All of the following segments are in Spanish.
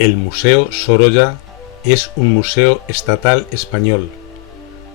El Museo Sorolla es un museo estatal español.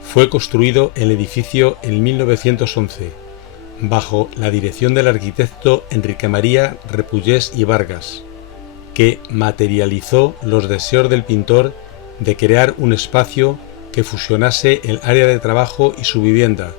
Fue construido el edificio en 1911, bajo la dirección del arquitecto Enrique María Repullés y Vargas, que materializó los deseos del pintor de crear un espacio que fusionase el área de trabajo y su vivienda,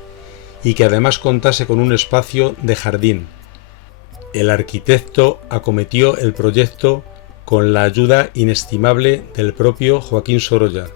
y que además contase con un espacio de jardín. El arquitecto acometió el proyecto con la ayuda inestimable del propio Joaquín Sorolla.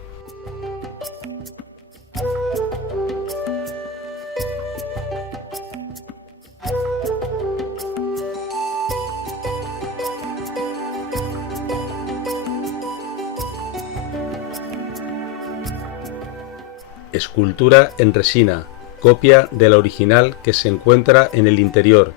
Escultura en resina, copia de la original que se encuentra en el interior,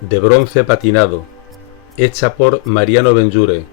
de bronce patinado, hecha por Mariano Benlliure,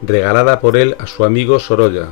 regalada por él a su amigo Sorolla,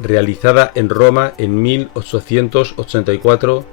realizada en Roma en 1884,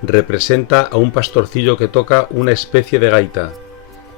representa a un pastorcillo que toca una especie de gaita.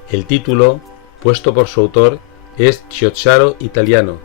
El título, puesto por su autor, es Chiocciaro Italiano,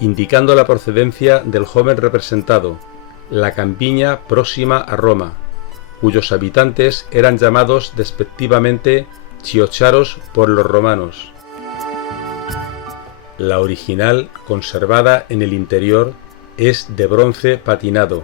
indicando la procedencia del joven representado, la campiña próxima a Roma, cuyos habitantes eran llamados despectivamente chiocciaros por los romanos. La original, conservada en el interior, es de bronce patinado,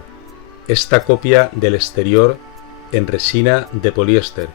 esta copia del exterior en resina de poliéster.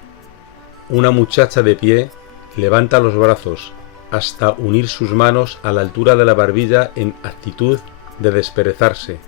Una muchacha de pie levanta los brazos hasta unir sus manos a la altura de la barbilla en actitud de desperezarse.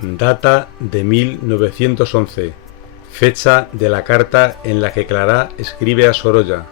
Data de 1911, fecha de la carta en la que Clará escribe a Sorolla,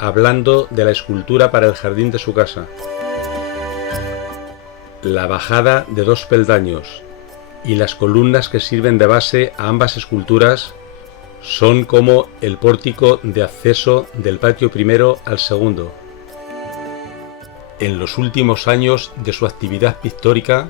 hablando de la escultura para el jardín de su casa. La bajada de 2 peldaños y las columnas que sirven de base a ambas esculturas son como el pórtico de acceso del patio primero al segundo. En los últimos años de su actividad pictórica,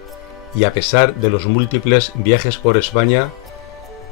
y a pesar de los múltiples viajes por España,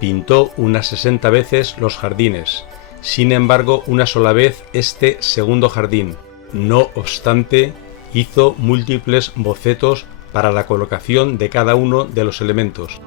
pintó unas 60 veces los jardines, sin embargo una sola vez este segundo jardín. No obstante, hizo múltiples bocetos para la colocación de cada uno de los elementos.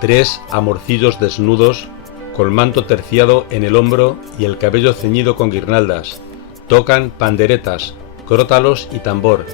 3 amorcillos desnudos, con manto terciado en el hombro y el cabello ceñido con guirnaldas, tocan panderetas, crótalos y tambor,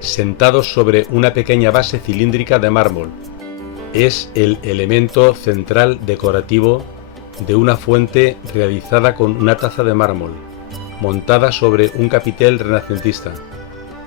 sentados sobre una pequeña base cilíndrica de mármol. Es el elemento central decorativo de una fuente realizada con una taza de mármol, montada sobre un capitel renacentista.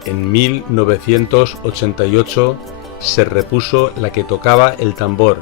En 1988 se repuso la que tocaba el tambor,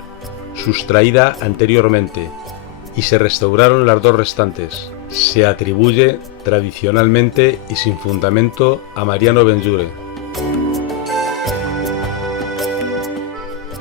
sustraída anteriormente, y se restauraron las 2 restantes. Se atribuye tradicionalmente y sin fundamento a Mariano Benlliure.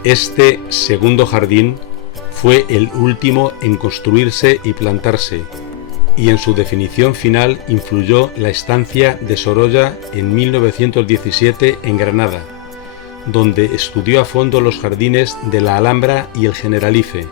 Este segundo jardín fue el último en construirse y plantarse, y en su definición final influyó la estancia de Sorolla en 1917 en Granada, donde estudió a fondo los jardines de la Alhambra y el Generalife.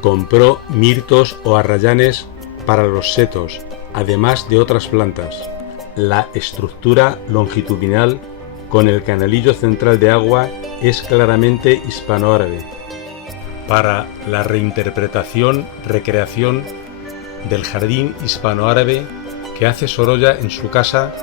Compró mirtos o arrayanes para los setos, además de otras plantas. La estructura longitudinal con el canalillo central de agua es claramente hispanoárabe. Para la recreación del jardín hispanoárabe que hace Sorolla en su casa,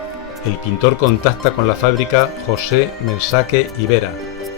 el pintor contacta con la fábrica José Mensaque y Vera,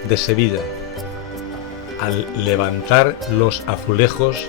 de Sevilla. Al levantar los azulejos,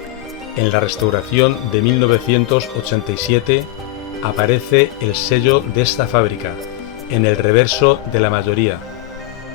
en la restauración de 1987 aparece el sello de esta fábrica en el reverso de la mayoría,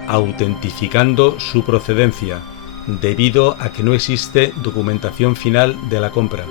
autentificando su procedencia, debido a que no existe documentación final de la compra.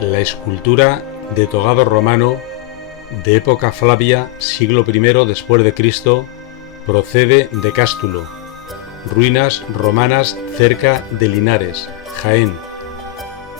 La escultura de togado romano de época Flavia, siglo I después de Cristo, procede de Cástulo, ruinas romanas cerca de Linares, Jaén.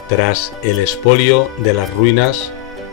Tras el expolio de las ruinas,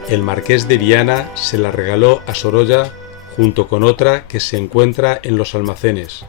el marqués de Viana se la regaló a Sorolla junto con otra que se encuentra en los almacenes.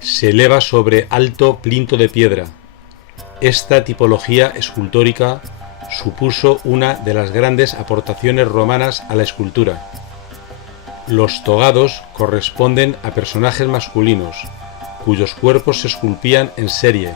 Se eleva sobre alto plinto de piedra. Esta tipología escultórica supuso una de las grandes aportaciones romanas a la escultura. Los togados corresponden a personajes masculinos, cuyos cuerpos se esculpían en serie,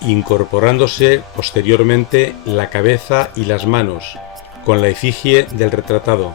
incorporándose posteriormente la cabeza y las manos, con la efigie del retratado.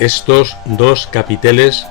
Estos dos capiteles,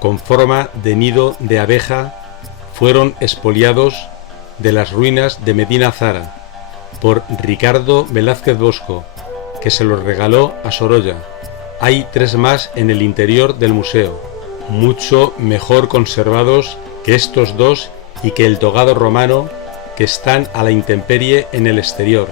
con forma de nido de abeja, fueron expoliados de las ruinas de Medina Zara por Ricardo Velázquez Bosco, que se los regaló a Sorolla. Hay 3 más en el interior del museo, mucho mejor conservados que estos dos y que el togado romano, que están a la intemperie en el exterior.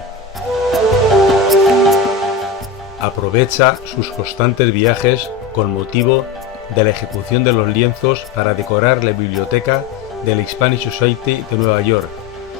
Aprovecha sus constantes viajes con motivo de la ejecución de los lienzos para decorar la biblioteca de la Hispanic Society de Nueva York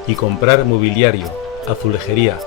y comprar mobiliario, azulejería,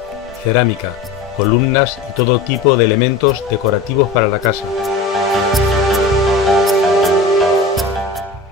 cerámica, columnas y todo tipo de elementos decorativos para la casa.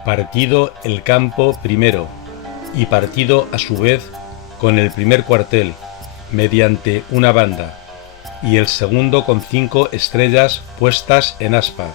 Partido el campo primero y partido a su vez con el primer cuartel mediante una banda y el segundo con 5 estrellas puestas en aspa.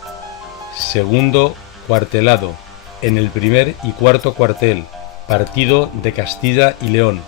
Segundo cuartelado en el primer y cuarto cuartel, partido de Castilla y León.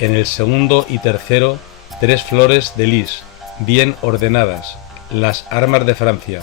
En el segundo y tercero 3 flores de lis, bien ordenadas, las armas de Francia.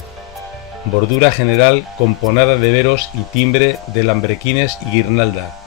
Bordura general componada de veros y timbre de lambrequines y guirnalda,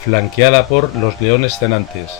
flanqueada por los leones cenantes.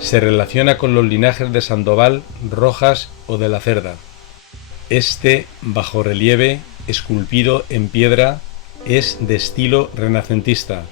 Se relaciona con los linajes de Sandoval, Rojas o de la Cerda. Este bajorrelieve, esculpido en piedra, es de estilo renacentista.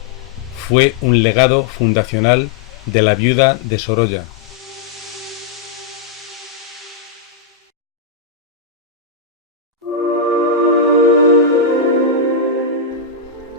Fue un legado fundacional de la viuda de Sorolla.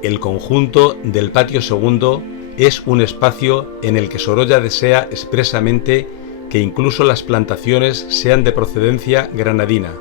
El conjunto del patio segundo es un espacio en el que Sorolla desea expresamente que incluso las plantaciones sean de procedencia granadina.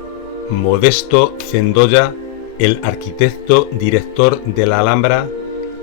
Modesto Cendolla, el arquitecto director de la Alhambra,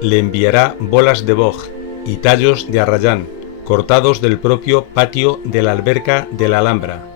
le enviará bolas de boj y tallos de arrayán, cortados del propio patio de la alberca de la Alhambra,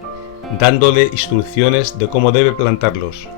dándole instrucciones de cómo debe plantarlos.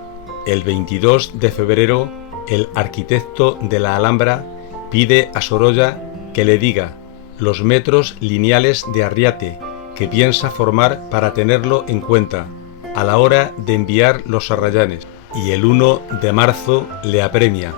El 22 de febrero, el arquitecto de la Alhambra pide a Sorolla que le diga los metros lineales de arriate que piensa formar para tenerlo en cuenta a la hora de enviar los arrayanes, y el 1 de marzo le apremia,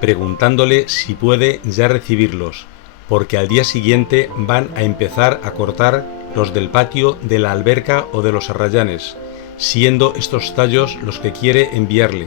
preguntándole si puede ya recibirlos, porque al día siguiente van a empezar a cortar los del patio de la alberca o de los arrayanes, siendo estos tallos los que quiere enviarle,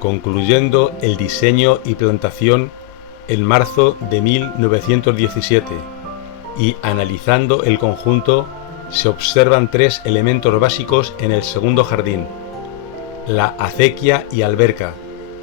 concluyendo el diseño y plantación en marzo de 1917, y analizando el conjunto se observan 3 elementos básicos en el segundo jardín: la acequia y alberca,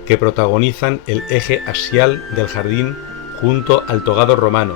que protagonizan el eje axial del jardín junto al togado romano,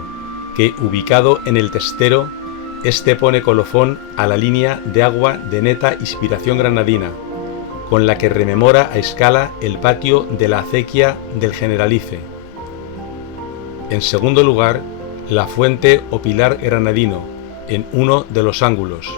que ubicado en el testero, este pone colofón a la línea de agua de neta inspiración granadina, con la que rememora a escala el patio de la acequia del Generalife. En segundo lugar, la fuente o pilar granadino en uno de los ángulos,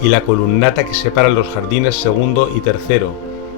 y la columnata que separa los jardines segundo y tercero,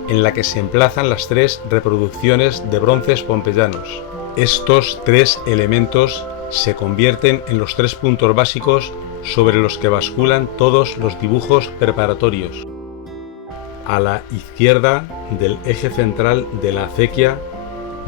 en la que se emplazan las 3 reproducciones de bronces pompeyanos. Estos 3 elementos se convierten en los 3 puntos básicos sobre los que basculan todos los dibujos preparatorios. A la izquierda del eje central de la acequia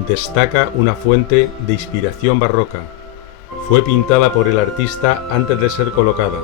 destaca una fuente de inspiración barroca. Fue pintada por el artista antes de ser colocada,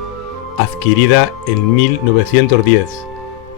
adquirida en 1910,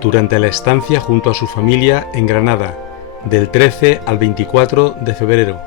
durante la estancia junto a su familia en Granada, del 13 al 24 de febrero.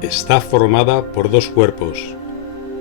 Está formada por 2 cuerpos,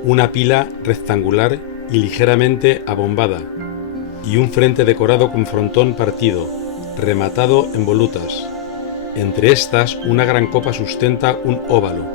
una pila rectangular y ligeramente abombada, y un frente decorado con frontón partido, rematado en volutas. Entre estas, una gran copa sustenta un óvalo,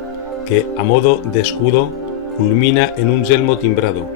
que, a modo de escudo, culmina en un yelmo timbrado.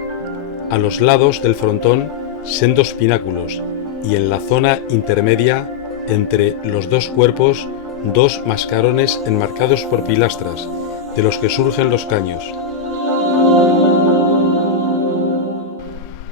A los lados del frontón, sendos pináculos, y en la zona intermedia, entre los 2 cuerpos, 2 mascarones enmarcados por pilastras, de los que surgen los caños,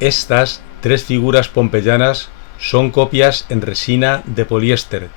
Estas 3 figuras pompeyanas son copias en resina de poliéster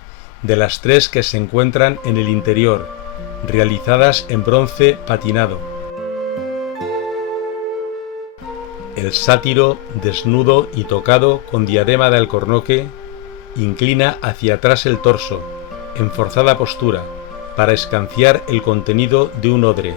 de las 3 que se encuentran en el interior, realizadas en bronce patinado. El sátiro, desnudo y tocado con diadema de alcornoque, inclina hacia atrás el torso, en forzada postura, para escanciar el contenido de un odre,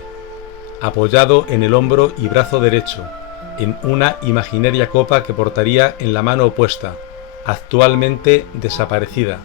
apoyado en el hombro y brazo derecho, en una imaginaria copa que portaría en la mano opuesta, actualmente desaparecida.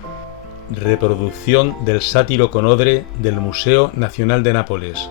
Reproducción del sátiro con odre del Museo Nacional de Nápoles,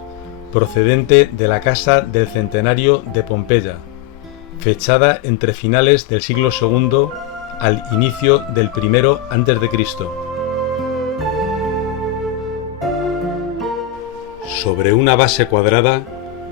procedente de la Casa del Centenario de Pompeya, fechada entre finales del siglo II al inicio del I a.C. Sobre una base cuadrada,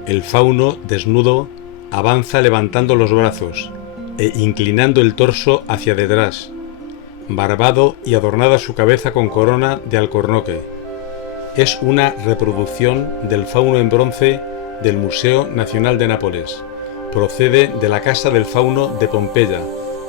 el fauno desnudo avanza levantando los brazos e inclinando el torso hacia detrás, barbado y adornada su cabeza con corona de alcornoque. Es una reproducción del fauno en bronce del Museo Nacional de Nápoles. Procede de la Casa del Fauno de Pompeya,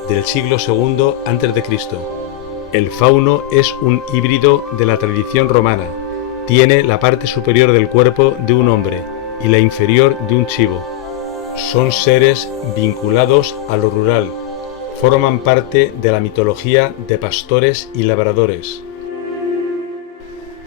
del siglo II a.C. El fauno es un híbrido de la tradición romana. Tiene la parte superior del cuerpo de un hombre y la inferior de un chivo. Son seres vinculados a lo rural. Forman parte de la mitología de pastores y labradores.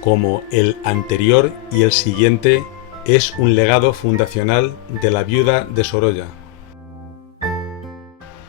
Como el anterior y el siguiente, es un legado fundacional de la viuda de Sorolla.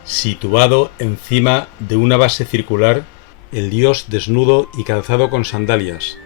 Situado encima de una base circular, el dios desnudo y calzado con sandalias.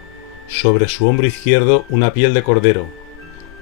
Sobre su hombro izquierdo una piel de cordero,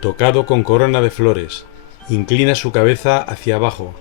tocado con corona de flores, inclina su cabeza hacia abajo,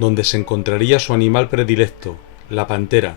donde se encontraría su animal predilecto, la pantera.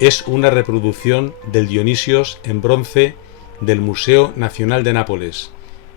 Es una reproducción del Dionisios en bronce del Museo Nacional de Nápoles,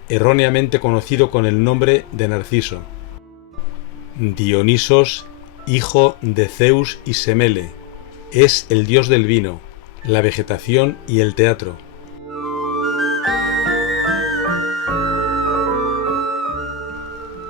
erróneamente conocido con el nombre de Narciso. Dionisos, hijo de Zeus y Semele, es el dios del vino, la vegetación y el teatro.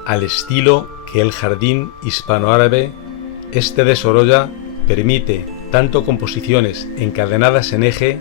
Al estilo que el jardín hispanoárabe, este de Sorolla permite tanto composiciones encadenadas en eje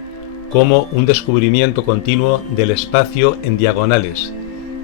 como un descubrimiento continuo del espacio en diagonales,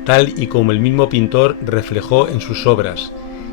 tal y como el mismo pintor reflejó en sus obras,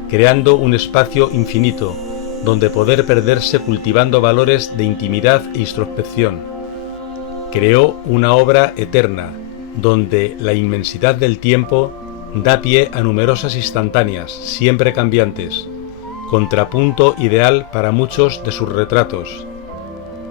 creando un espacio infinito, donde poder perderse cultivando valores de intimidad e introspección. Creó una obra eterna, donde la inmensidad del tiempo da pie a numerosas instantáneas, siempre cambiantes, contrapunto ideal para muchos de sus retratos.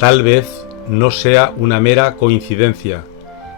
Tal vez no sea una mera coincidencia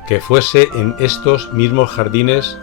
que fuese en estos mismos jardines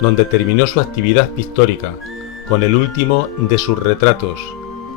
donde terminó su actividad pictórica, con el último de sus retratos,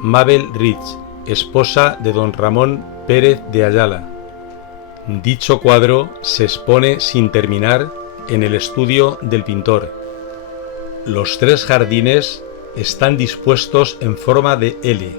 Mabel Rich, esposa de don Ramón Pérez de Ayala. Dicho cuadro se expone sin terminar en el estudio del pintor. Los 3 jardines están dispuestos en forma de L,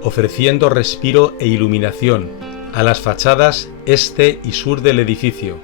ofreciendo respiro e iluminación a las fachadas este y sur del edificio.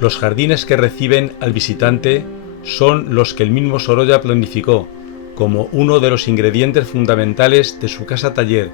Los jardines que reciben al visitante son los que el mismo Sorolla planificó como uno de los ingredientes fundamentales de su casa-taller,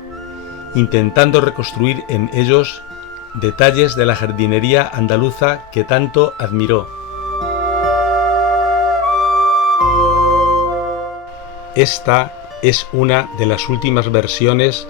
intentando reconstruir en ellos detalles de la jardinería andaluza que tanto admiró. Esta es una de las últimas versiones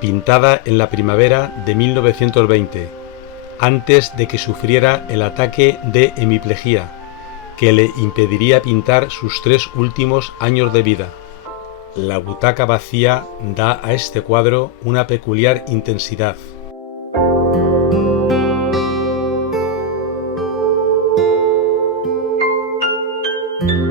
pintada en la primavera de 1920, antes de que sufriera el ataque de hemiplegia, que le impediría pintar sus 3 últimos años de vida. La butaca vacía da a este cuadro una peculiar intensidad.